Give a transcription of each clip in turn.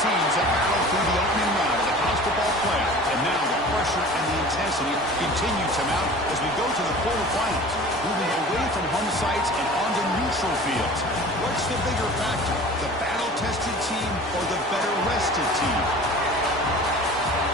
teams that battle through the opening round of the college football playoff. And now the pressure and the intensity continue to mount as we go to the quarterfinals, moving away from home sites and onto neutral fields. What's the bigger factor, the battle-tested team or the better-rested team?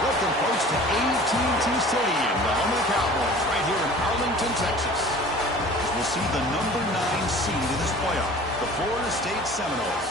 Welcome, folks, to AT&T Stadium, the home of the Cowboys, right here in Arlington, Texas. As we'll see the number 9 seed in this playoff, the Florida State Seminoles,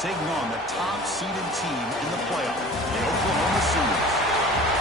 taking on the top-seeded team in the playoff, the Oklahoma Sooners.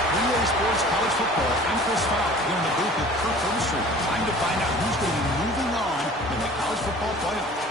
EA Sports College Football, I'm Chris Fowler here in the booth with Kirk Herbstreit. Time to find out who's going to be moving on in the college football playoff.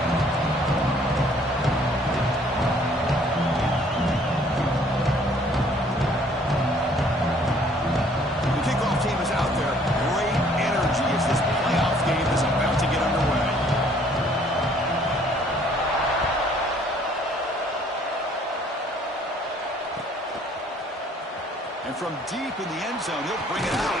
From deep in the end zone, he'll bring it out.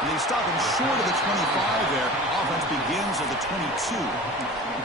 And they stop him short of the 25 there. Offense begins at the 22.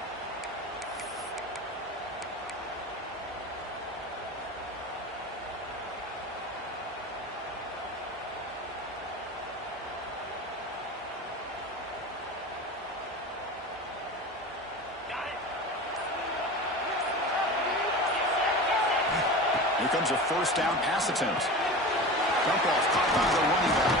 Here comes a first down pass attempt. Dump off, caught by the running back.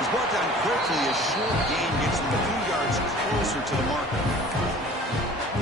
He's brought down quickly as short gain gets him a few yards closer to the marker.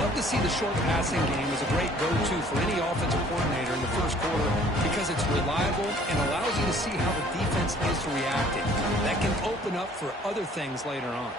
Love to see the short passing game as a great go-to for any offensive coordinator in the first quarter because it's reliable and allows you to see how the defense is reacting. That can open up for other things later on.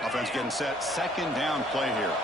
Offense getting set. Second down play here.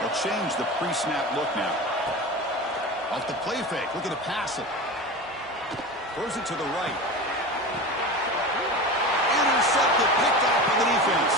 They'll change the pre-snap look now. Off the play fake. Looking to pass it. Throws it to the right. Intercepted. Picked off by the defense.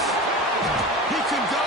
He can go.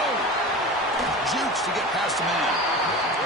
Jukes to get past the man.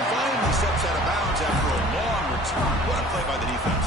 Finally steps out of bounds after a long return. What a play by the defense.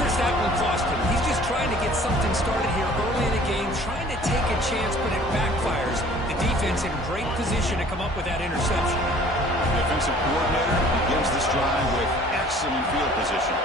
Chris, that one cost him. He's just trying to get something started here early in the game, trying to take a chance, but it backfires. The defense in great position to come up with that interception. The defensive coordinator begins this drive with excellent field position.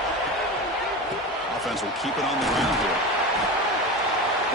Offense will keep it on the ground here.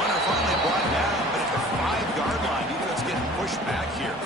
Runner finally brought down, but at the 5-yard line, defense getting pushed back here.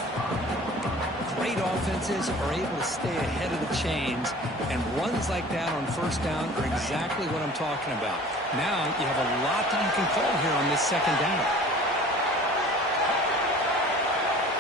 Great offenses are able to stay ahead of the chains, and runs like that on first down are exactly what I'm talking about. Now you have a lot that you can call here on this second down.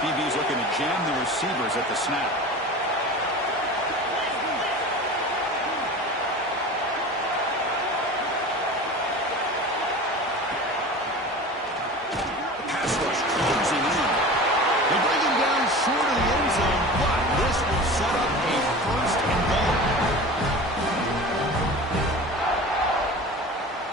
DB's looking to jam the receivers at the snap. The pass rush closing in. They bring him down short of the end zone, but this will set up a first and goal.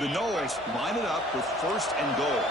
The Noles line it up with first and goal.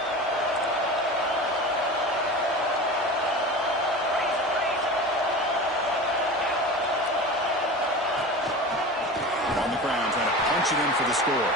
On the ground, trying to punch it in for the score.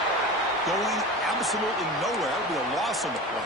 Going absolutely nowhere. It'll be a loss on the play.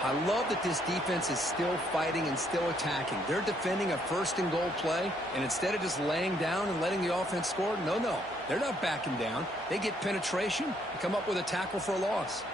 I love that this defense is still fighting and still attacking. They're defending a first and goal play, and instead of just laying down and letting the offense score, no. They're not backing down. They get penetration and come up with a tackle for a loss.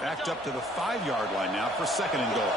Backed up to the 5-yard line now for second and goal.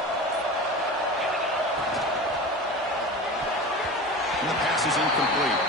And the pass is incomplete.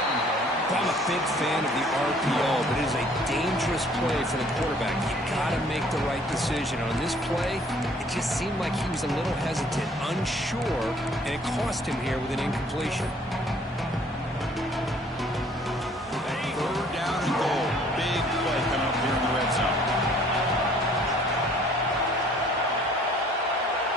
I'm a big fan of the RPO, but it is a dangerous play for the quarterback. You got to make the right decision. On this play, it just seemed like he was a little hesitant, unsure, and it cost him here with an incompletion. Third down and goal. Big play coming up here in the red zone.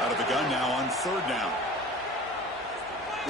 Out of the gun now on third down.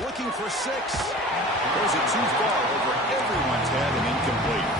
Looking for 6. Throws it too far over everyone's head and incomplete.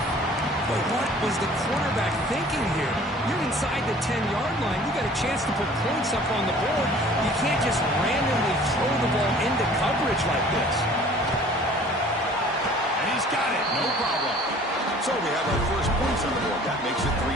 But what was the quarterback thinking here? You're inside the 10-yard line. You got a chance to put points up on the board. You can't just randomly throw the ball into coverage like this. And he's got it. No problem. So we have our first points on the board. That makes it 3-0.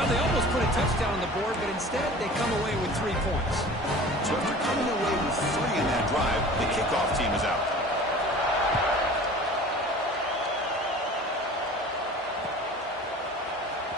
Well, they almost put a touchdown on the board, but instead they come away with 3 points. So after coming away with 3 in that drive, the kickoff team is out.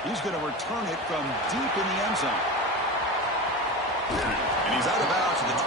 He's going to return it from deep in the end zone. And he's out of bounds to the 25,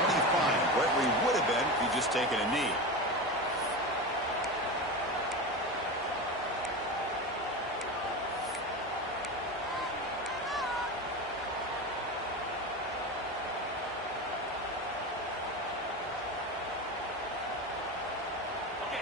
right where he would have been if he'd just taken a knee.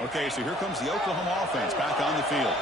Okay, so here comes the Oklahoma offense back on the field.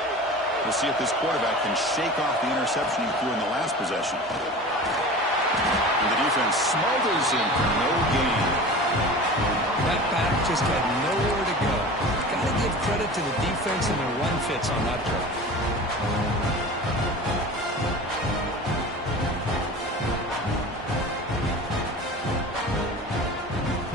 We'll see if this quarterback can shake off the interception he threw in the last possession. And the defense smothers him for no gain. That back just had nowhere to go. Got to give credit to the defense and their run fits on that play.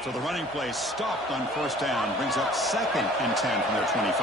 So the running play stopped on first down, brings up 2nd and 10 from their 25.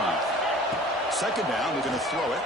Second down, they're going to throw it.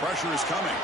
Pressure is coming.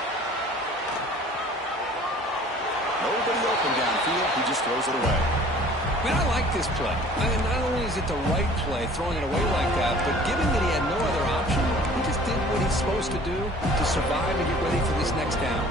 Nobody open downfield. He just throws it away. Man, I like this play. I mean, not only is it the right play, throwing it away like that, but given that he had no other option, he just did what he's supposed to do to survive and get ready for this next down.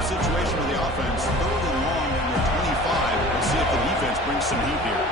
Situation with the offense, 3rd and long in their 25. Let's see if the defense brings some heat here.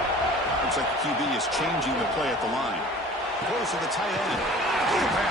Looks like the QB is changing the play at the line. Close to the tight end.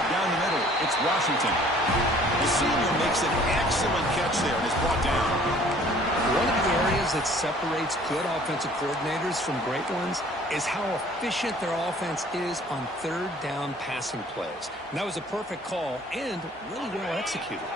Down the middle, it's Washington. The senior makes an excellent catch there and is brought down. One of the areas that separates good offensive coordinators from great ones is how efficient their offense is on 3rd down passing plays. And that was a perfect call and really well executed.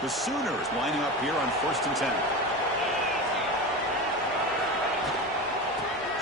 The Sooners lining up here on 1st and 10.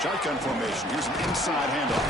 Shotgun formation. Here's an inside handoff.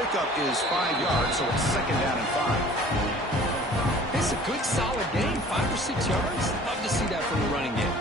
Pickup is 5 yards, so it's 2nd down and 5. It's a good, solid game. 5 or 6 yards. Love to see that from the running game.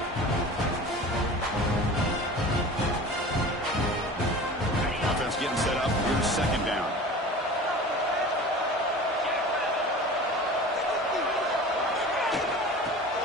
Offense getting set up. Here's 2nd down.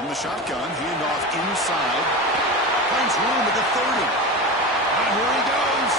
From the shotgun, handoff inside. Finds room at the 30. And here he goes.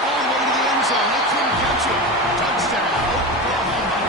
All the way to the end zone. They couldn't catch him. Touchdown, Oklahoma.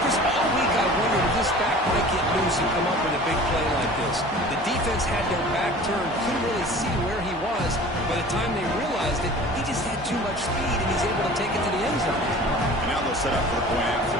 Chris, all week I wondered if this back might get loose and come up with a big play like this. The defense had their back turned, couldn't really see where he was. By the time they realized it, he just had too much speed, and he's able to take it to the end zone. And now they'll set up for the point after.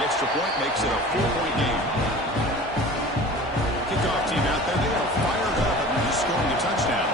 The extra point makes it a 4-point game. Kickoff team out there, they are fired up and just scoring a touchdown.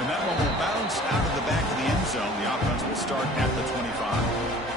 And that one will bounce out of the back of the end zone. The offense will start at the 25.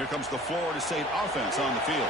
Here comes the Florida State offense on the field.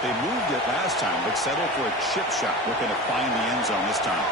They moved it last time, but settled for a chip shot, looking to find the end zone this time.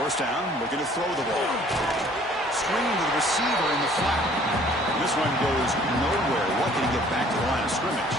First down, looking to throw the ball. Screen to the receiver in the flat. This one goes nowhere. What can he get back to the line of scrimmage?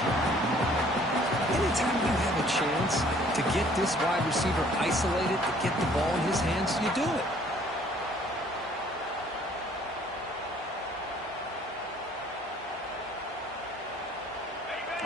Anytime you have a chance to get this wide receiver isolated, to get the ball in his hands, you do it.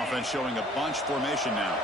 Offense showing a bunch formation now.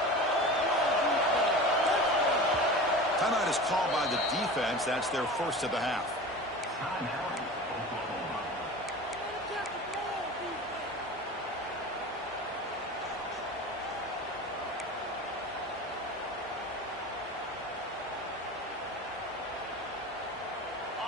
Timeout is called by the defense. That's their first of the half.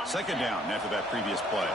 Second down after that previous play.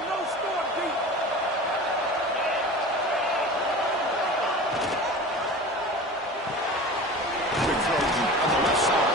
Big throw deep on the left side.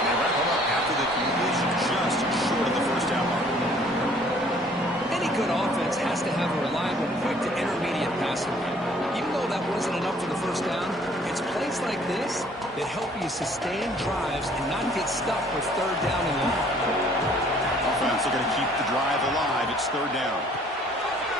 They wrap him up after the completion, just short of the first down mark. Any good offense has to have a reliable, quick to intermediate passing game. Even though that wasn't enough for the first down, it's plays like this that help you sustain drives and not get stuck with third down and long. Offense looking to keep the drive alive. It's third down.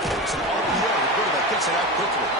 It's an RPO. The quarterback gets it out quickly.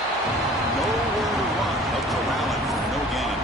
Nowhere to run. They'll corral it for no gain.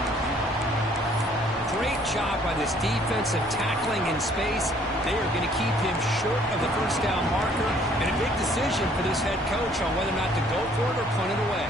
Great job by this defensive tackling in space. They are going to keep him short of the first down marker. And a big decision for this head coach on whether or not to go for it or punt it away.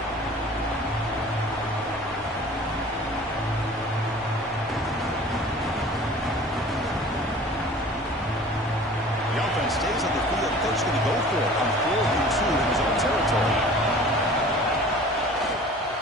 The offense stays on the field. Coach going to go for it on 4th and 2 in his own territory.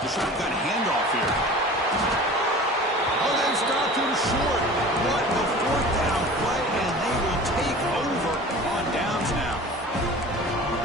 The shotgun handoff here. Oh, they stopped him short. What a fourth down play, and they will take over on downs now.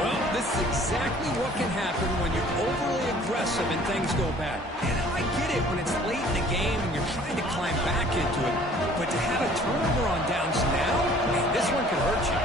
Well, this is exactly what can happen when you're overly aggressive and things go bad. And I get it when it's late in the game and you're trying to climb back into it. But to have a turnover on downs now, man, this one could hurt you.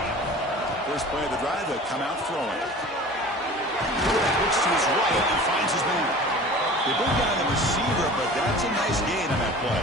First play of the drive, they'll come out throwing. Looks to his right and finds his man. They bring down the receiver, but that's a nice gain on that play.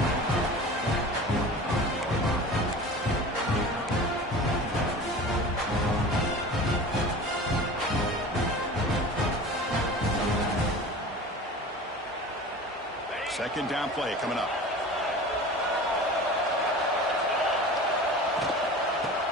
Second down play coming up.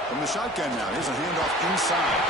From the shotgun now, here's a handoff inside.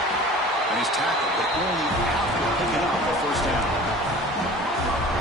And he's tackled, but only after picking up a first down.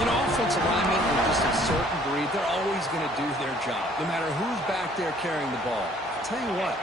You know, offensive linemen are just a certain breed. They're always going to do their job, no matter who's back there carrying the ball. I'll tell you what,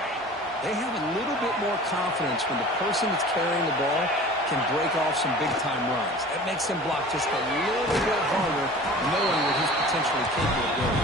they have a little bit more confidence when the person that's carrying the ball can break off some big-time runs. That makes them block just a little bit harder, knowing what he's potentially capable of doing.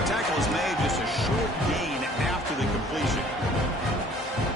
The tackle is made just a short gain after the completion.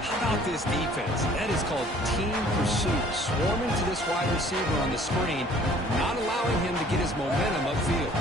How about this defense? That is called team pursuit. Swarming to this wide receiver on the screen, not allowing him to get his momentum upfield.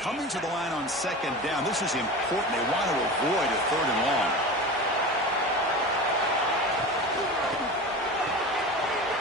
Coming to the line on second down. This is important. They want to avoid a third and long.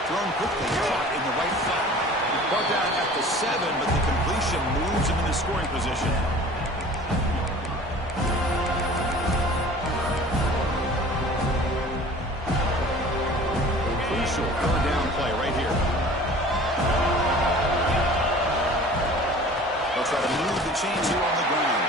Thrown quickly, caught in the right flat. Brought down at the 7, but the completion moves him into scoring position. Crucial third down play right here. They'll try to move the chains here on the ground.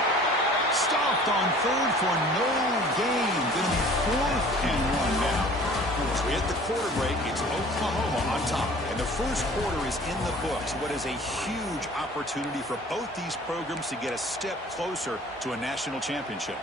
Stopped on third for no gain. Going to be 4th and 1 now. As we hit the quarter break, it's Oklahoma on top. And the first quarter is in the books. What is a huge opportunity for both these programs to get a step closer to a national championship.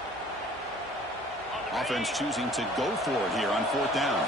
Offense choosing to go for it here on 4th down.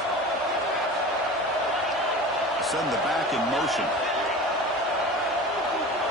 Send the back in motion.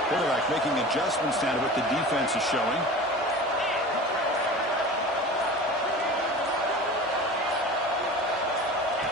Quarterback making adjustments now to what the defense is showing.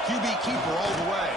QB keeper all the way.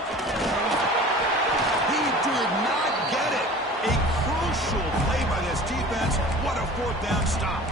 He did not get it. A crucial play by this defense. What a 4th down stop.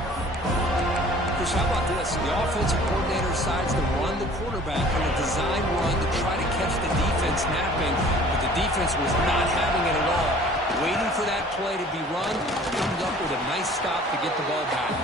Chris, how about this? The offensive coordinator decides to run the quarterback on a design run to try to catch the defense napping, but the defense was not having it at all. Waiting for that play to be run, comes up with a nice stop to get the ball back.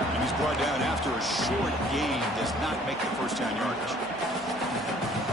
And he's brought down after a short gain. Does not make the first down yardage.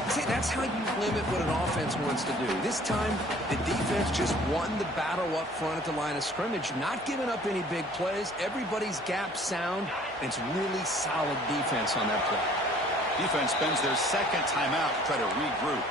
See, that's how you limit what an offense wants to do. This time, the defense just won the battle up front at the line of scrimmage, not giving up any big plays. Everybody's gap sound. It's really solid defense on that play. Defense spends their second timeout to try to regroup.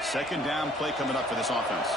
Second down play coming up for this offense.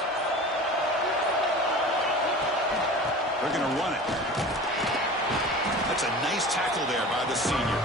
They're going to run it. That's a nice tackle there by the senior.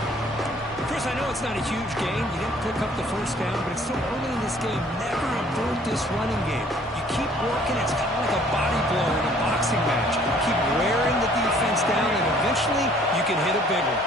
Chris, I know it's not a huge gain. You didn't pick up the first down, but it's so early in this game. Never avert this running game. You keep working. It's kind of like a body blow in a boxing match. You keep wearing the defense down, and eventually you can hit a big one.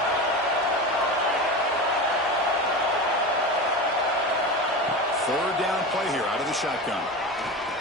Third down play here out of the shotgun.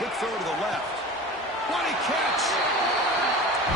Quick throw to the left. What a catch!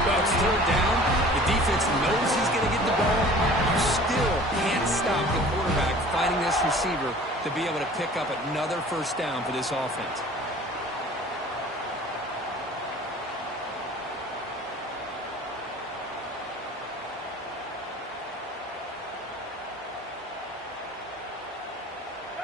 Well, it's third down. The defense knows he's going to get the ball. You still can't stop the quarterback finding this receiver to be able to pick up another first down for this offense.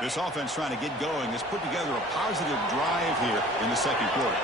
This offense trying to get going has put together a positive drive here in the second quarter.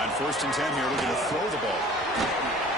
On 1st and 10 here, we're going to throw the ball.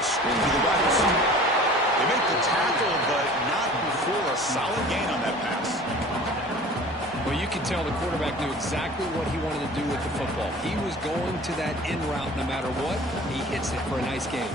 Screen to the wide receiver. They make the tackle, but not before a solid gain on that pass. Well, you can tell the quarterback knew exactly what he wanted to do with the football. He was going to that in route no matter what. He hits it for a nice gain.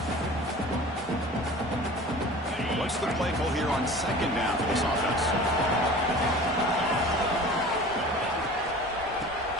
What's the play call here on second down for this offense?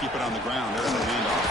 Keep it on the ground. There's the handoff.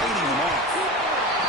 Fading him off.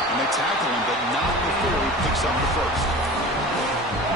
And they tackle him, but not before he picks up the first.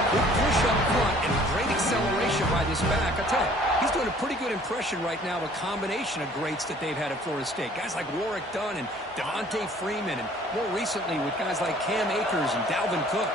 Good push up front and great acceleration by this back. I tell you, he's doing a pretty good impression right now of a combination of greats that they've had at Florida State. Guys like Warrick Dunn and Devontae Freeman, and more recently with guys like Cam Akers and Dalvin Cook.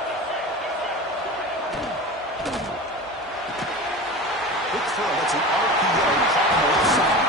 Quick throw. That's an RPO caught on the left side.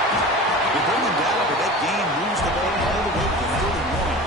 They bring him down, but that gain moves the ball all the way to the 31.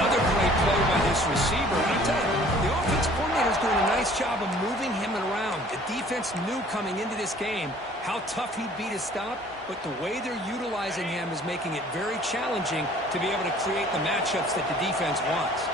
Another great play by this receiver. And I tell you, the offense coordinator is doing a nice job of moving him around. The defense knew coming into this game how tough he'd be to stop, but the way they're utilizing him is making it very challenging to be able to create the matchups that the defense wants.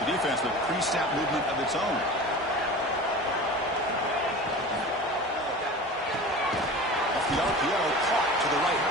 The defense with pre-snap movement of its own. Off the RPO, caught to the right.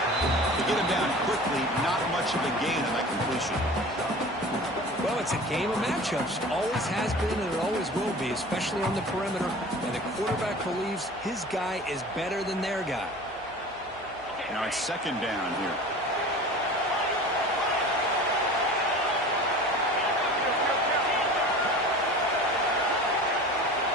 To get him down quickly, not much of a gain on that completion. Well, it's a game of matchups. Always has been and it always will be, especially on the perimeter. And the quarterback believes his guy is better than their guy. Now it's second down here.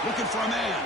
Looking for a man.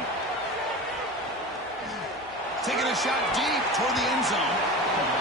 Taking a shot deep toward the end zone.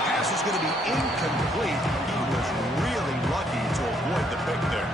Pass is going to be incomplete. He was really lucky to avoid the pick there.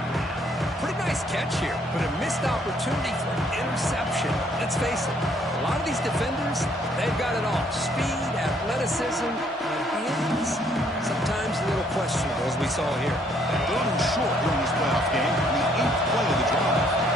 Pretty nice catch here, but a missed opportunity for an interception. Let's face it, a lot of these defenders, they've got it all. Speed, athleticism, and hands, sometimes a little questionable, as we saw here. Third and short during this playoff game, the 8th play of the drive.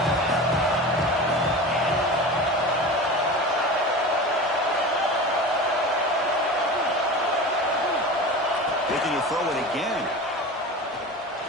Looking to throw it again.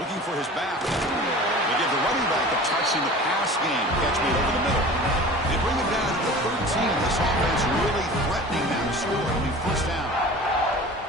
Looking for his back. They give the running back a touch in the pass game. Catch made over the middle. They bring it down to the 13. This offense really threatening them to score. It'll be first down.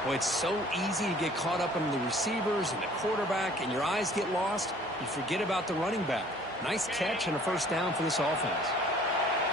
Well, it's so easy to get caught up in the receivers and the quarterback, and your eyes get lost. You forget about the running back. Nice catch and a first down for this offense.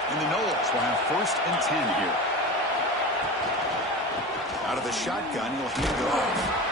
And the Noles will have 1st and 10 here. Out of the shotgun, he'll hand it off.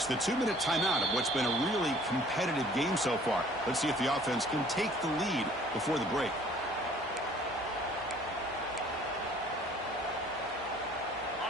It's the 2-minute timeout of what's been a really competitive game so far. Let's see if the offense can take the lead before the break.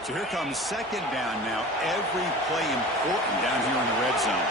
So here comes second down now. Every play important down here in the red zone.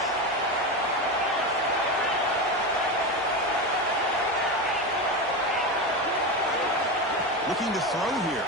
Looking to throw here.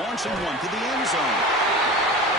Launching one to the end zone.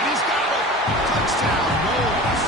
And he's got it. Touchdown, Knowles.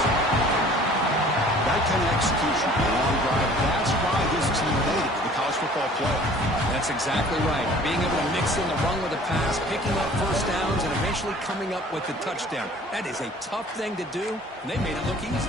That kind of execution, a long drive. That's why this team made it to the college football playoff. That's exactly right. Being able to mix in the run with a pass, picking up first downs, and eventually coming up with the touchdown. That is a tough thing to do, and they made it look easy.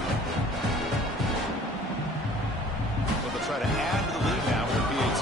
So they'll try to add to the lead now with a PAT.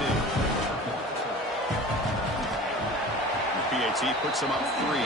The PAT puts them up 3.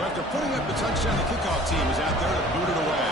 After putting up the touchdown, the kickoff team is out there to boot it away.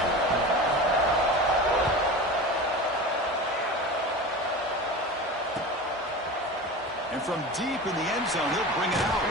And from deep in the end zone, he'll bring it out.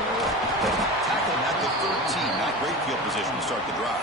Tackled at the 13. Not great field position to start the drive.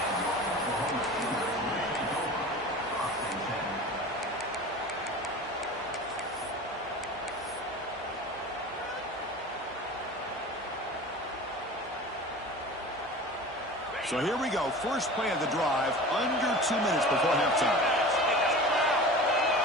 So here we go. First play of the drive, under 2 minutes before halftime.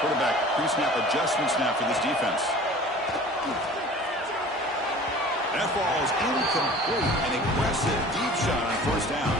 Quarterback pre-snap adjustments now for this defense. That ball is incomplete. An aggressive deep shot on first down.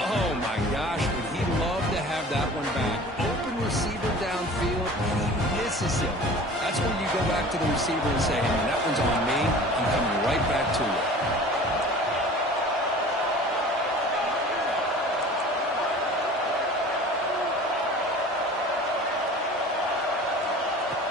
Oh, my gosh. Would he love to have that one back. Open receiver downfield, and he misses it. That's when you go back to the receiver and say, hey, that one's on me. I'm coming right back to you.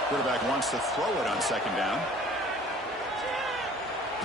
Quarterback wants to throw it on second down.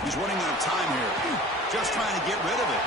He's running out of time here. Just trying to get rid of it.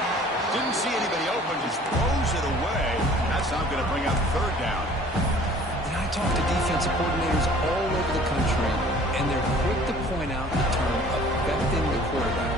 Didn't see anybody open, just throws it away. That's not going to bring up third down. And I talk to defensive coordinators all over the country, and they're quick to point out the term affecting the quarterback.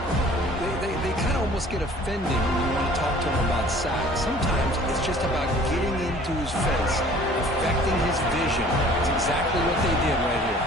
They kind of almost get offended when you want to talk to them about sacks. Sometimes it's just about getting into his face, affecting his vision. It's exactly what they did right here.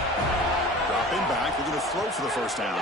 Dropping back, they're going to throw for the first down.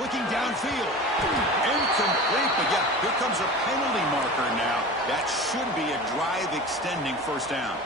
Looking downfield. Incomplete, but yeah, here comes a penalty marker now. That should be a drive-extending first down.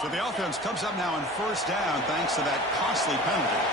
So the offense comes up now on first down thanks to that costly penalty.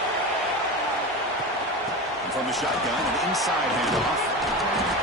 And from the shotgun, an inside handoff.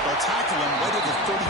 They'll tackle him right at the 31.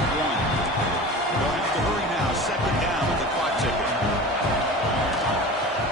They'll have to hurry now. Second down with the clock ticking.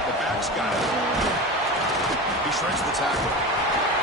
The back's got it. He shreds the tackle.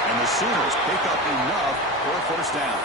And the Sooners pick up enough for a first down.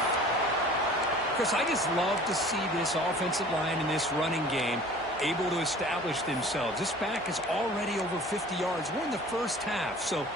Chris, I just love to see this offensive line in this running game able to establish themselves. This back is already over 50 yards. We're in the first half, so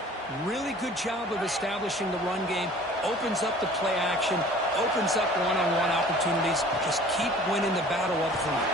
really good job of establishing the run game. Opens up the play action, opens up one-on-one opportunities. Just keep winning the battle up front.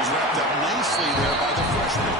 He's wrapped up nicely there by the freshman.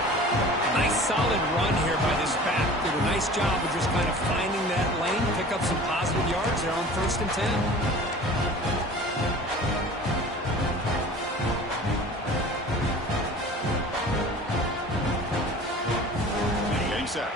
Nice solid run here by this back. Did a nice job of just kind of finding that lane, pick up some positive yards there on 1st and 10.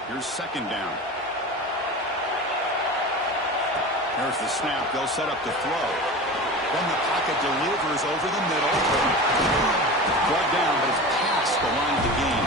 Here's second down. There's the snap. They'll set up to throw. Then the pocket delivers over the middle. Brought down, but it's past the line of the game.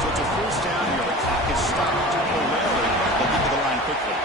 So it's a first down here. The clock is stopped temporarily. They'll get to the line quickly.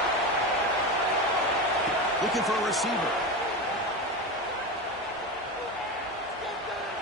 Looking for a receiver.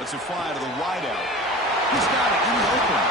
Let's it fly to the wideout. He's got it in the open.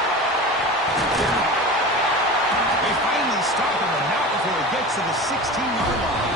They finally stop him, and not before he gets to the 16-yard line.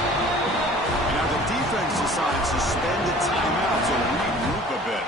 And now the defense decides to spend the timeout to regroup a bit.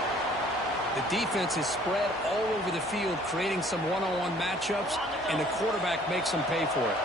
The defense is spread all over the field, creating some one-on-one matchups, and the quarterback makes them pay for it.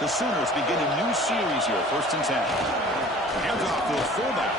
The Sooners begin a new series here, 1st and 10. Hands off to a fullback.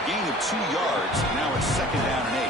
A gain of 2 yards. Now it's 2nd down and 8.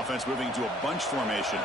Offense moving to a bunch formation.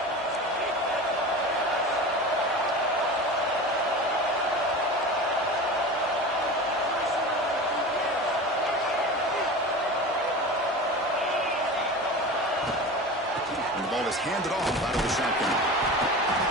And the ball is handed off out of the shotgun.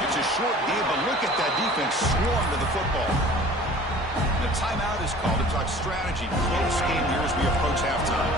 It's a short game, but look at that defense swarm to the football. The timeout is called to talk strategy. Close game here as we approach halftime.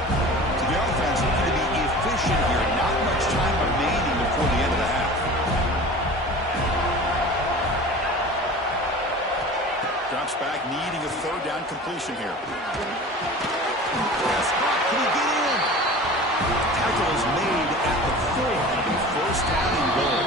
So the offense looking to be efficient here. Not much time remaining before the end of the half. Drops back, needing a 3rd down completion here. Can he get in? Tackle is made at the 4 of the 1st down and goal.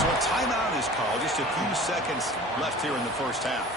So a timeout is called. Just a few seconds left here in the 1st half.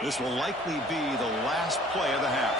This will likely be the last play of the half.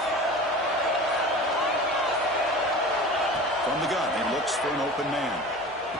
From the gun, he looks for an open man.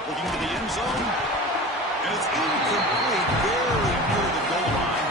Looking to the end zone. And it's incomplete, very near the goal line.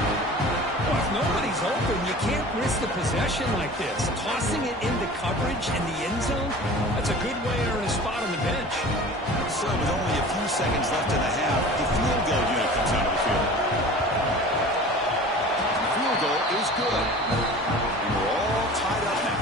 Well, if nobody's open, you can't risk the possession like this. Tossing it into coverage in the end zone, that's a good way to earn a spot on the bench. So with only a few seconds left in the half, the field goal unit comes onto the field. Goal is good. And we're all tied up now.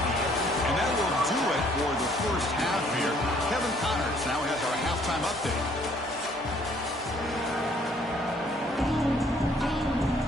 And that will do it for the 1st half here. Kevin Connors now has our halftime update.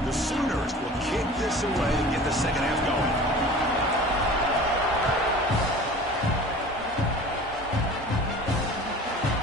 The Sooners will kick this away and get the 2nd half going.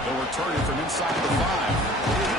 They'll return it from inside the 5.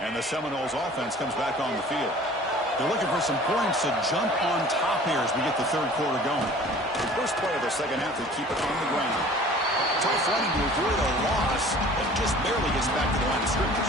And the Seminoles offense comes back on the field. They're looking for some points to jump on top here as we get the 3rd quarter going. The first play of the 2nd half, they keep it on the ground. Tough running to avoid a loss, but just barely gets back to the line of scrimmage.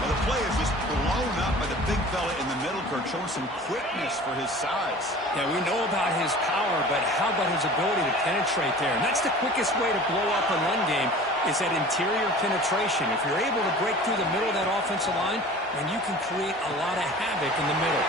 Well, the play is just blown up by the big fella in the middle, Kirk, showing some quickness for his size. Yeah, we know about his power, but how about his ability to penetrate there? And that's the quickest way to blow up a run game, is that interior penetration. If you're able to break through the middle of that offensive line, then you can create a lot of havoc in the middle.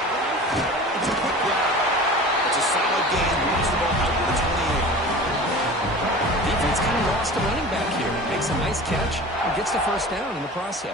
It's a quick grab. It's a solid gain. Moves the ball out to the 28. Defense kind of lost a running back here. Makes a nice catch and gets the 1st down in the process.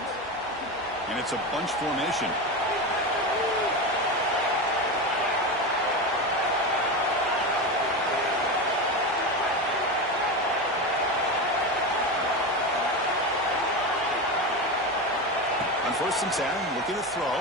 And it's a bunch formation. On 1st and 10, looking to throw.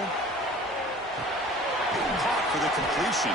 Caught for the completion.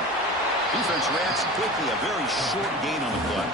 Defense reacts quickly. A very short gain on the play.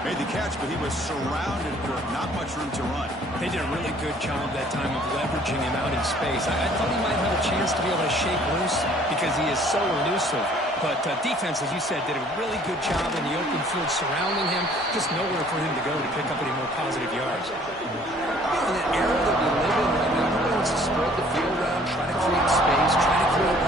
Made the catch, but he was surrounded, Kirk. Not much room to run. They did a really good job that time of leveraging him out in space. I thought he might have a chance to be able to shake loose because he is so elusive. But defense, as you said, did a really good job in the open field surrounding him. Just nowhere for him to go to pick up any more positive yards. In the era that we live in right now, everybody wants to spread the field around, try to create space, try to create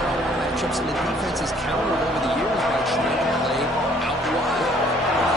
one-on-one matchups, and the defense has countered over the years by trying to play out wide.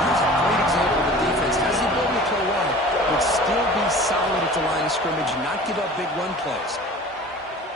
Here's a great example of the defense. Has the ability to play wide, but still be solid at the line of scrimmage and not give up big run plays.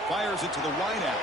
Fires it to the wide out.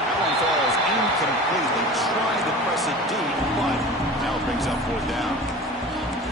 That one falls incomplete. They tried to press it deep, but now it brings up 4th down.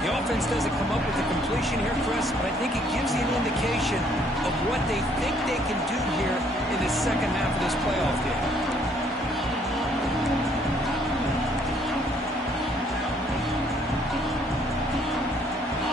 The offense doesn't come up with the completion here, Chris, but I think it gives you an indication of what they think they can do here in the 2nd half of this playoff game.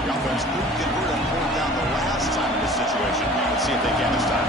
The offense couldn't get rid of 4th down the last time in this situation. Let's see if they can this time.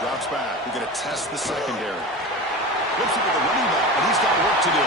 Drops back. We're going to test the secondary. Flips it to the running back, but he's got work to do.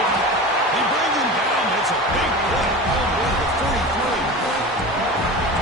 They bring him down. It's a big play all the way to the 33.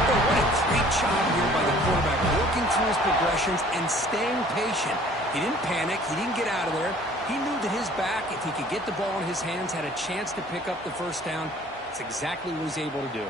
Oh, what a great job here by the quarterback, working through his progressions and staying patient. He didn't panic. He didn't get out of there. He knew that his back, if he could get the ball in his hands, had a chance to pick up the first down. That's exactly what he's able to do.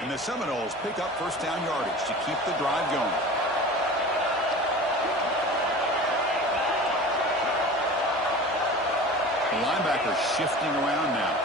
And the Seminoles pick up first down yardage to keep the drive going. The linebacker shifting around now.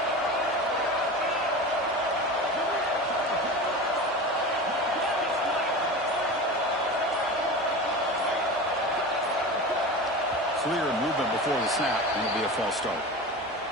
Clear movement before the snap, and it'll be a false start.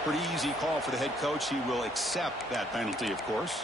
Pretty easy call for the head coach. He will accept that penalty, of course.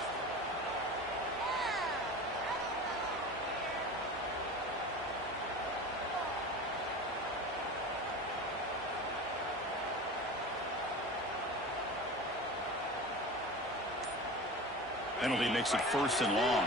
Penalty makes it first and long.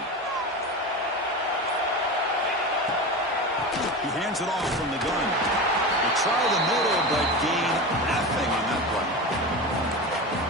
He hands it off from the gun. They try the middle, but gain nothing on that play.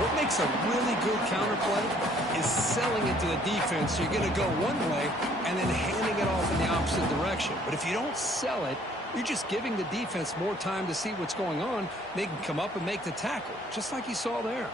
What makes a really good counterplay is selling it to the defense. You're going to go one way and then handing it off in the opposite direction. But if you don't sell it, you're just giving the defense more time to see what's going on. They can come up and make the tackle, just like you saw there.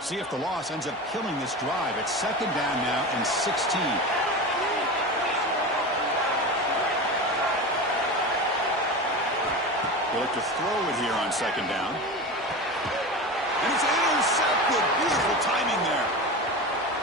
See if the loss ends up killing this drive. It's second down now and 16. They'll look to throw it here on second down. And it's intercepted. Beautiful timing there.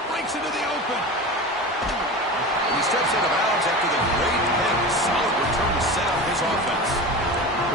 Breaks into the open. And he steps out of bounds after the great pick. Solid return to set up his offense.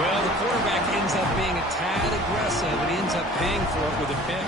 Well, the quarterback ends up being a tad aggressive, and he ends up paying for it with a pick.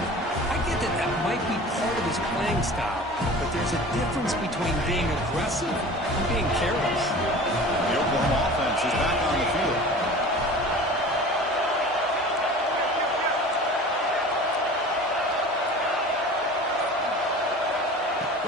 I get that that might be part of his playing style, but there's a difference between being aggressive and being careless. The Oklahoma offense is back on the field.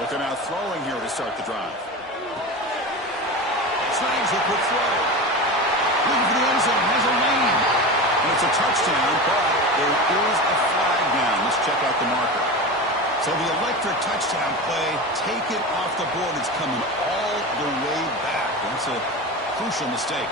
Looking out throwing here to start the drive. Slings a quick throw. Looking for the end zone. Has a lane. And it's a touchdown, but there is a flag down. Let's check out the marker. So the electric touchdown play, take it off the board. It's coming all the way back. That's a crucial mistake.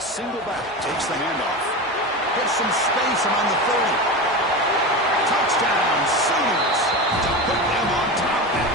Single back, takes the handoff. Gets some space around the 30. Touchdown, Sooners, to put them on top now.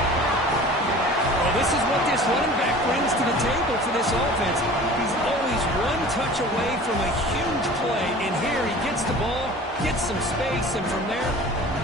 Well, this is what this running back brings to the table for this offense. He's always one touch away from a huge play, and here he gets the ball, gets some space, and from there,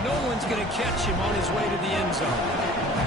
no one's going to catch him on his way to the end zone.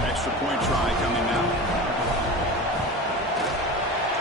Extra point try coming now.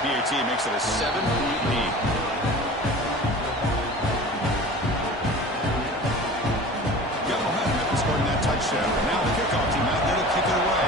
PAT makes it a 7-point lead. Got momentum after scoring that touchdown. Now the kickoff team out there to kick it away.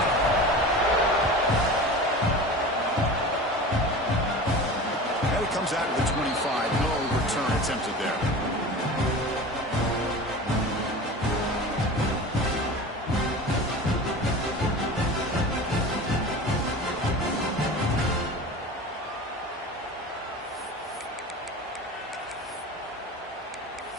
And it comes out to the 25. No return attempted there.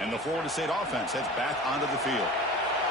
And the Florida State offense heads back onto the field.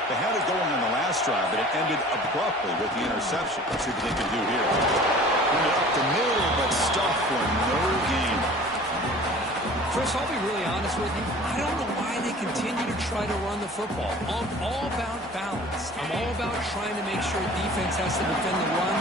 They had it going on the last drive, but it ended abruptly with the interception. Let's see what they can do here. Went up the middle, but stuffed for no gain. Chris, I'll be really honest with you. I don't know why they continue to try to run the football. I'm all about balance. I'm all about trying to make sure defense has to defend the run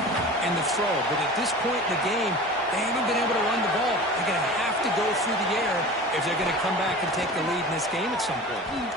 and the throw. But at this point in the game, they haven't been able to run the ball. They're going to have to go through the air if they're going to come back and take the lead in this game at some point.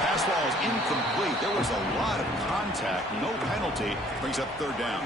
Pass ball is incomplete. There was a lot of contact. No penalty. Brings up third down.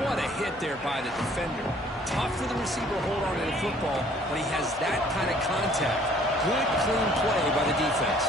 What a hit there by the defender. Tough for the receiver to hold on to the football when he has that kind of contact. Good, clean play by the defense.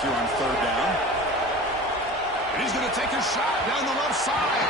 here on third down. And he's going to take a shot down the left side.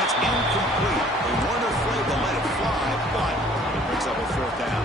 That's incomplete. They weren't afraid to let it fly, but it brings up a fourth down.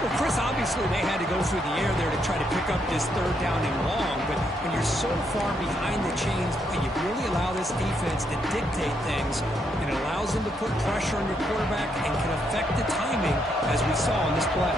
Well, Chris, obviously they had to go through the air there to try to pick up this third down and long, but when you're so far behind the chains, you really allow this defense to dictate things, and it allows them to put pressure on your quarterback and can affect the timing, as we saw in this play.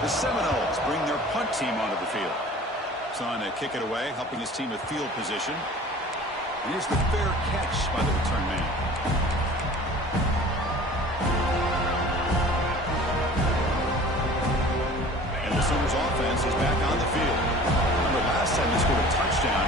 The Seminoles bring their punt team onto the field. On to kick it away, helping his team with field position. And here's the fair catch by the return man. And the Sooners offense is back on the field. Remember, last time they scored a touchdown.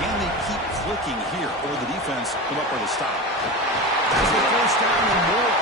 Can they keep clicking here, or the defense come up with a stop? That's the first down and more.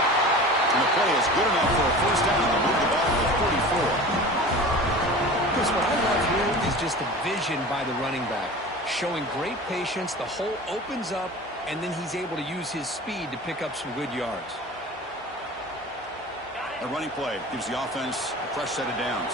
And the play is good enough for a first down to move the ball to the 44. Because what I love here is just the vision by the running back. Showing great patience, the hole opens up, and then he's able to use his speed to pick up some good yards. A running play gives the offense a fresh set of downs.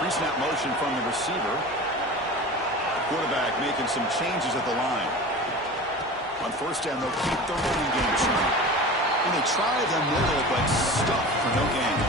Pre-snap motion from the receiver. The quarterback making some changes at the line. On first down, they'll keep the running game showing. And they try the middle, but stuck for no gain.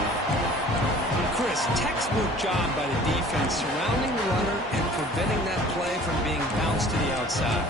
Chris, textbook job by the defense surrounding the runner and preventing that play from being bounced to the outside.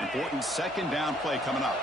Important second down play coming up.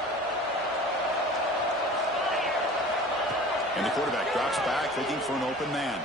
And the quarterback drops back looking for an open man.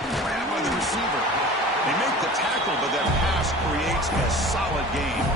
Grabbed by the receiver. They make the tackle, but that pass creates a solid gain.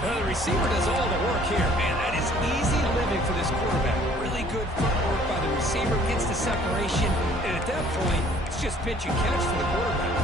Well, the receiver does all the work here. Man, that is easy living for this quarterback. Really good footwork by the receiver, gets the separation, and at that point, it's just pitch and catch for the quarterback.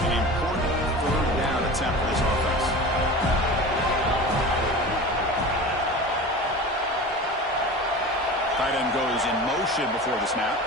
An important third down attempt for this offense. Tight end goes in motion before the snap.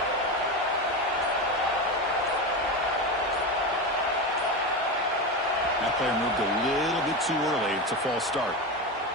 That player moved a little bit too early. It's a false start.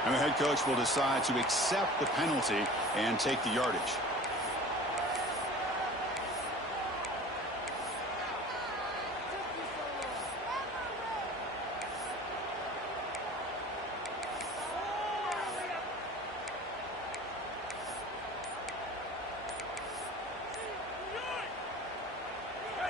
And the head coach will decide to accept the penalty and take the yardage.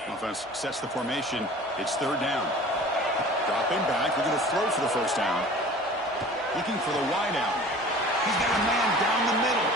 Offense sets the formation. It's third down. Dropping back. We're going to throw for the first down. Looking for the wide out. He's got a man down the middle.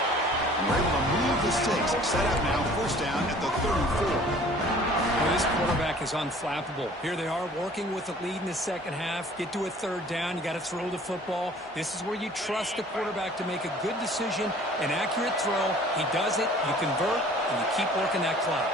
And we're able to move the sticks. Set up now. First down at the 34. Well, this quarterback is unflappable. Here they are working with the lead in the second half. Get to a third down. You got to throw the football. This is where you trust the quarterback to make a good decision, an accurate throw. He does it. You convert, and you keep working that clock.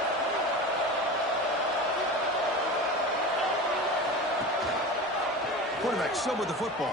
Quarterback still with the football.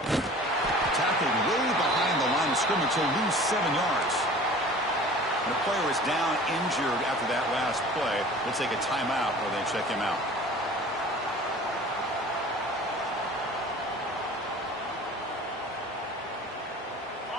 Tackled way behind the line of scrimmage. He'll lose 7 yards. And the player is down injured after that last play. We'll take a timeout while they check him out.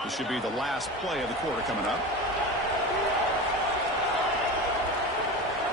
This should be the last play of the quarter coming up.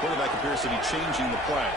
Quarterback appears to be changing the play.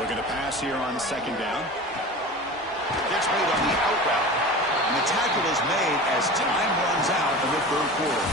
Looking to pass here on second down. Gets made on the out route. And the tackle is made as time runs out in the third quarter.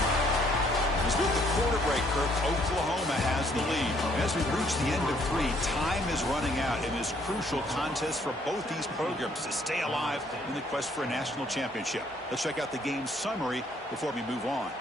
As with the quarter break, Kirk, Oklahoma has the lead. As we reach the end of 3, time is running out in this crucial contest for both these programs to stay alive in the quest for a national championship. Let's check out the game summary before we move on.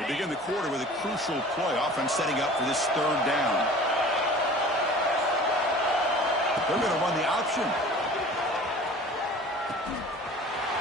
We begin the quarter with a crucial play. Offense setting up for this third down. They're going to run the option.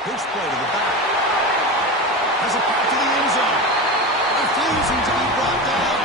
Pitch play to the back. Has a pass to the end zone. Refusing to be brought down.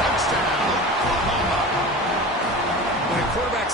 Touchdown, Oklahoma.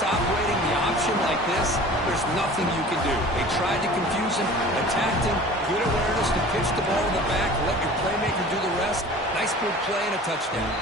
quarterback's operating the option like this, there's nothing you can do. They tried to confuse him, attacked him, good awareness to pitch the ball in the back, let your playmaker do the rest. Nice big play and a touchdown.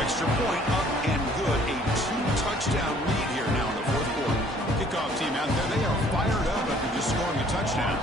Extra point up and good. A 2-touchdown lead here now in the fourth quarter. Kickoff team out there, they are fired up after just scoring a touchdown.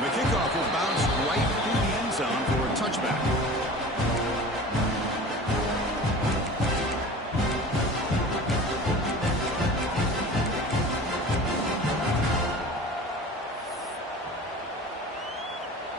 The kickoff will bounce right through the end zone for a touchback.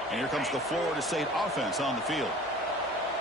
And here comes the Florida State offense on the field.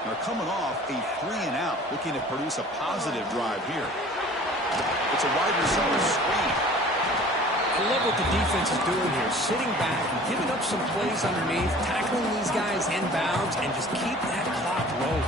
They're coming off a 3-and-out, looking to produce a positive drive here. It's a wide receiver screen. I love what the defense is doing here, sitting back and giving up some plays underneath, tackling these guys inbounds, and just keep that clock rolling.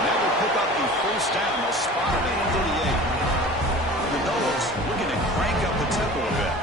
Now we'll pick up the first down. They'll spot it at 38. The Noles looking to crank up the tempo a bit.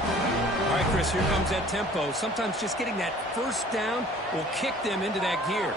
All right, Chris, here comes that tempo. Sometimes just getting that first down will kick them into that gear.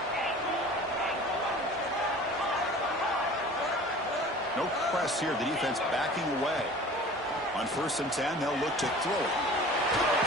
No press here. The defense backing away. On 1st and 10, they'll look to throw it.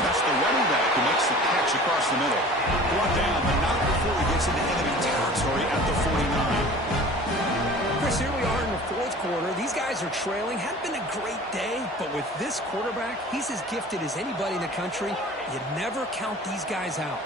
That's the running back who makes the catch across the middle. Brought down, but not before he gets into enemy territory at the 49. Chris, here we are in the fourth quarter. These guys are trailing. Hadn't been a great day, but with this quarterback, he's as gifted as anybody in the country. You never count these guys out.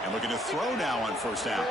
And looking to throw now on 1st down.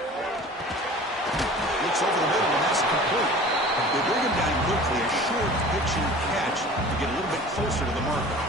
Looks over the middle, and that's complete. They bring him down quickly, a short pitch and catch to get a little bit closer to the marker.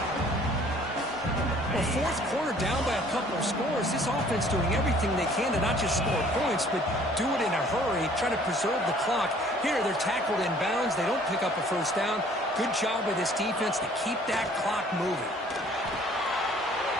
Well, fourth quarter down by a couple of scores. This offense doing everything they can to not just score points, but do it in a hurry, try to preserve the clock. Here, they're tackled in bounds. They don't pick up a first down. Good job by this defense to keep that clock moving.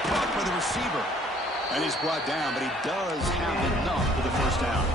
Caught by the receiver. And he's brought down, but he does have enough for the first down.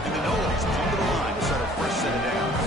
And the Noles come to the line to start a fresh set of downs.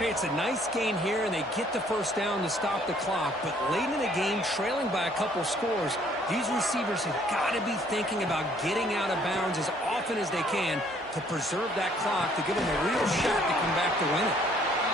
Hey, it's a nice gain here, and they get the first down to stop the clock. But late in the game, trailing by a couple scores, these receivers have got to be thinking about getting out of bounds as often as they can to preserve that clock, to give them a real shot to come back to win it.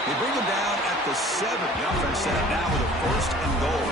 They bring him down at the 7. The offense set up now with a 1st and goal.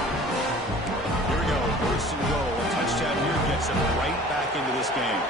Here we go, 1st and goal. A touchdown here gets them right back into this game.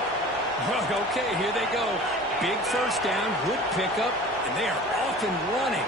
Okay, here they go. Big first down, good pickup, and they are off and running.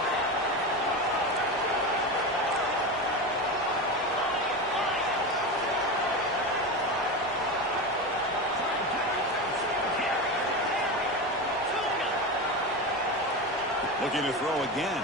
Looking to throw again.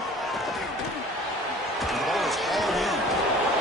The ball is hauled in.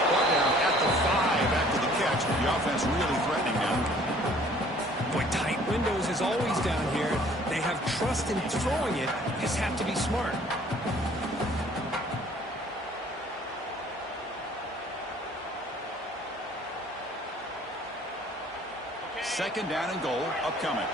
Brought down at the 5 after the catch. The offense really threatening now. Boy, tight windows is always down here. They have trust in throwing it. You just have to be smart. Second down and goal upcoming.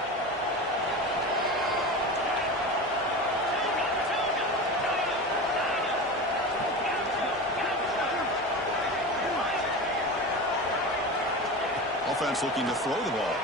Offense looking to throw the ball.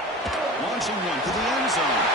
Launching one to the end zone.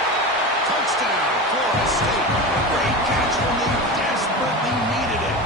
Touchdown, Florida State. Great catch when they desperately needed it.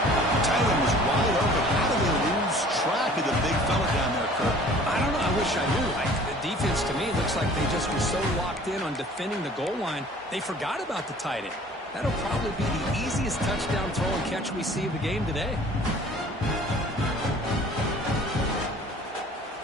The tight end was wide open. How do they lose track of the big fella down there, Kirk? I don't know. I wish I knew. The defense, to me, looks like they just were so locked in on defending the goal line, they forgot about the tight end. That'll probably be the easiest touchdown throw and catch we see of the game today.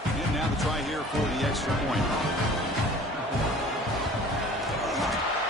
And now the try here for the extra point.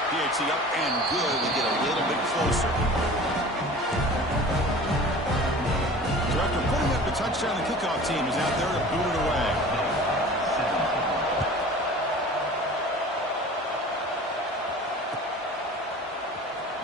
PAT up and good. We get a little bit closer. So after putting up the touchdown, the kickoff team is out there to boot it away.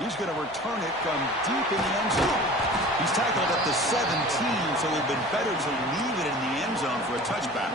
He's going to return it from deep in the end zone. He's tackled at the 17, so it would have been better to leave it in the end zone for a touchback.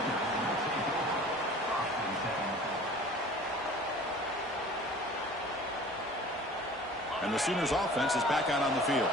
And the Sooners offense is back out on the field.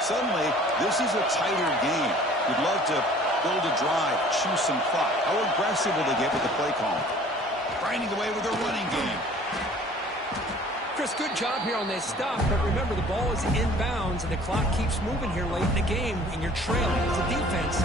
Suddenly, this is a tighter game. You'd love to Build a drive, choose some clock. How aggressive will they get with the play call? Grinding away with their running game. Chris, good job here on this stop, but remember the ball is inbounds and the clock keeps moving here late in the game and you're trailing. As a defense,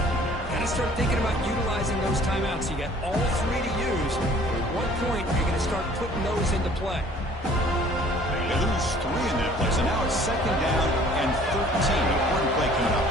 got to start thinking about utilizing those timeouts. You got all three to use. At what point are you going to start putting those into play? They lose 3 in that play, so now it's 2nd down and 13. Important play coming up.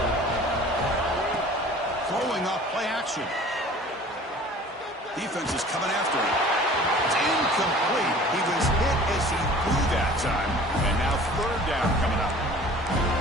Throwing off play action. Defense is coming after him. It's incomplete. He was hit as he threw that time. And now 3rd down coming up.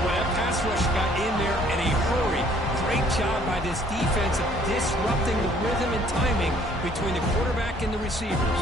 Well, that pass rush got in there in a hurry. Great job by this defense of disrupting the rhythm and timing between the quarterback and the receivers.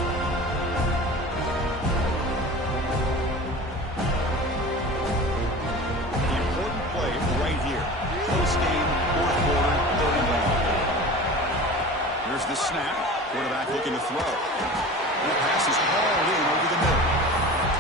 Important play right here. Close game, 4th quarter, 3rd and long. Here's the snap. Quarterback looking to throw. The pass is hauled in over the middle.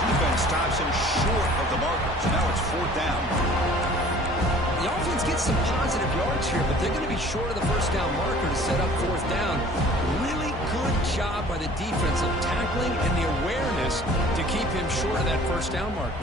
Defense stops him short of the marker. So now it's 4th down. The offense gets some positive yards here, but they're going to be short of the 1st down marker to set up 4th down. Really good job by the defense of tackling and the awareness to keep him short of that 1st down marker.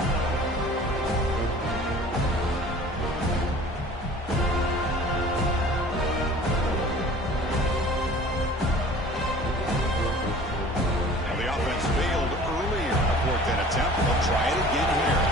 Try it again here.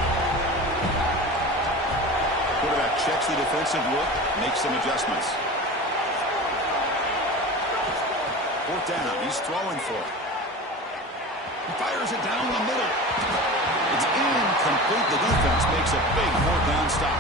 Quarterback checks the defensive look, makes some adjustments. 4th down, he's throwing for it. He fires it down the middle. It's incomplete. The defense makes a big 4th down stop.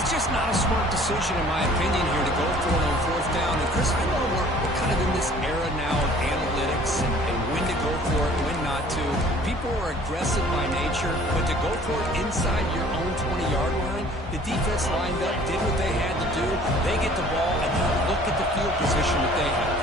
It's just not a smart decision, in my opinion, here to go for it on 4th down. And, Chris, I know we're kind of in this era now of analytics and when to go for it, when not to. People are aggressive by nature, but to go for it inside your own 20-yard line, the defense lined up, did what they had to do. They get the ball, and now look at the field position that they have.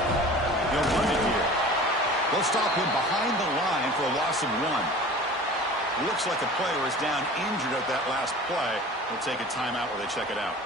They'll run it here. They'll stop him behind the line for a loss of 1. Looks like a player is down injured at that last play. They'll take a timeout while they check it out.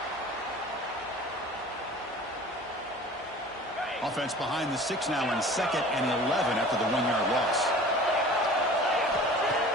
Offense behind the 6 now in 2nd and 11 after the 1-yard loss.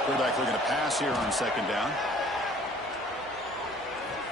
Quarterback looking to pass here on 2nd down.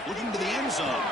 Looking to the end zone.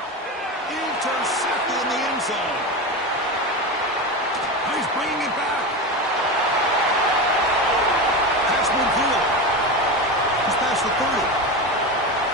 Intercepted in the end zone. Now he's bringing it back. Pass midfield. He's past the 30.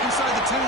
Inside the 10.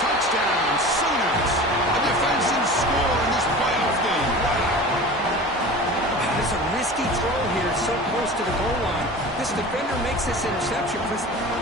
Touchdown, Sooners. A defensive score in this playoff game. Wow. It's a risky throw here, so close to the goal line. This defender makes this interception.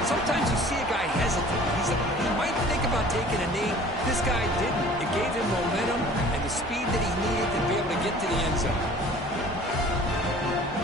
Sometimes you see a guy hesitate. He might think about taking a knee. This guy didn't. It gave him momentum and the speed that he needed to be able to get to the end zone.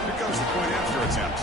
Here comes the point after attempt.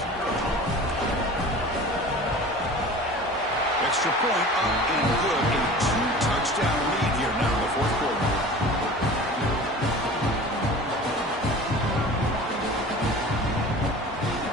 Extra point up and good. A 2-touchdown lead here now in the 4th quarter.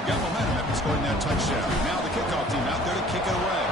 Got momentum after scoring that touchdown. Now the kickoff team out there to kick it away.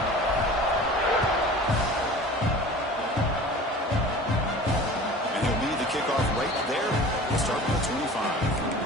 And he'll lead the kickoff right there. We'll start from the 25.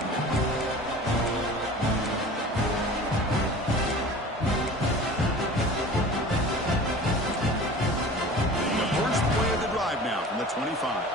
Now from the 25.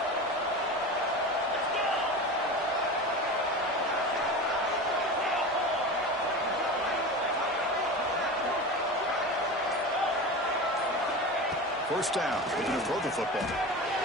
First down, looking to throw the football.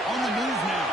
On the move now.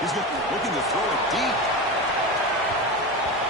He's looking to throw it deep.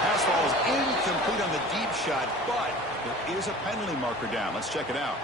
Pass ball is incomplete on the deep shot, but there is a penalty marker down. Let's check it out.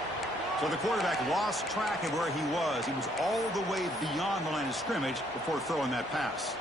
So the quarterback lost track of where he was. He was all the way beyond the line of scrimmage before throwing that pass.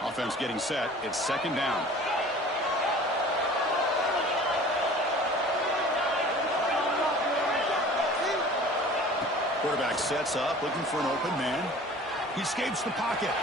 Offense getting set. It's 2nd down. Quarterback sets up, looking for an open man. He escapes the pocket.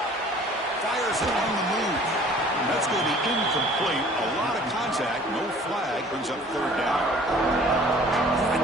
Fires it on the move. That's going to be incomplete. A lot of contact. No flag. Brings up third down.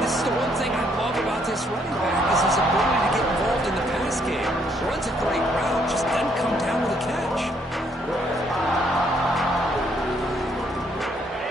This is the one thing I love about this running back is his ability to get involved in the pass game. Runs a great route, just doesn't come down with a catch.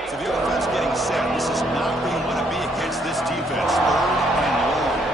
So the offense getting set. This is not where you want to be against this defense. Third and long.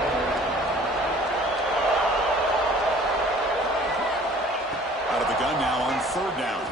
Out of the gun now on third down.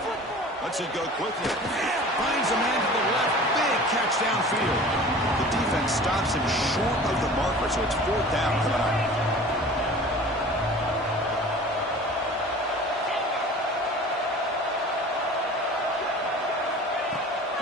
Lets it go quickly. Finds a man to the left. Big catch downfield. The defense stops him short of the marker, so it's fourth down coming up.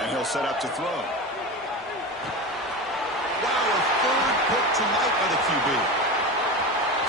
And he'll set up to throw. Wow, a third pick tonight by the QB.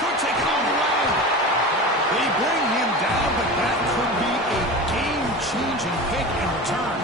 Could take it all the way. They bring him down, but that could be a game-changing pick and return.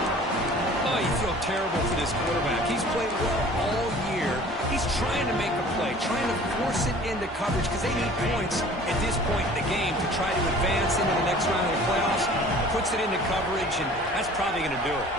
Oh, you feel terrible for this quarterback. He's played well all year. He's trying to make a play, trying to force it into coverage because they need points at this point in the game to try to advance into the next round of the playoffs. Puts it into coverage, and that's probably going to do it.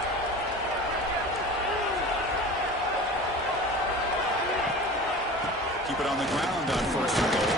Keep it on the ground on first and goal.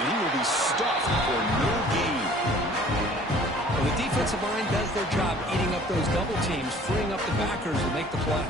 And he will be stuffed for no gain. Well, the defensive line does their job eating up those double teams, freeing up the backers to make the play.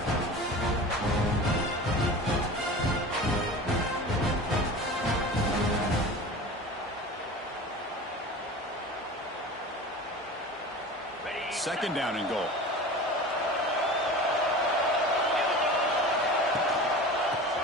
Second down and goal.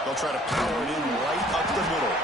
They'll try to power it in right up the middle.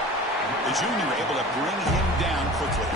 The junior able to bring him down quickly.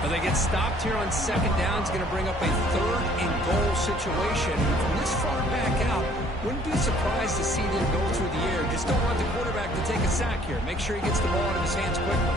Well, they get stopped here on second down. It's going to bring up a third and goal situation. From this far back out, wouldn't be surprised to see them go through the air. Just don't want the quarterback to take a sack here. Make sure he gets the ball out of his hands quickly.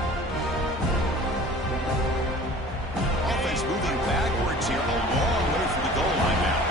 Offense moving backwards here, a long way from the goal line now.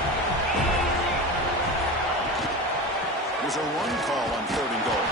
There's a run call on third and goal.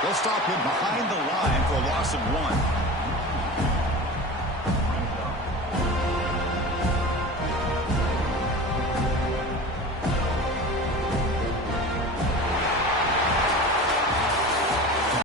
They'll stop him behind the line for a loss of 1.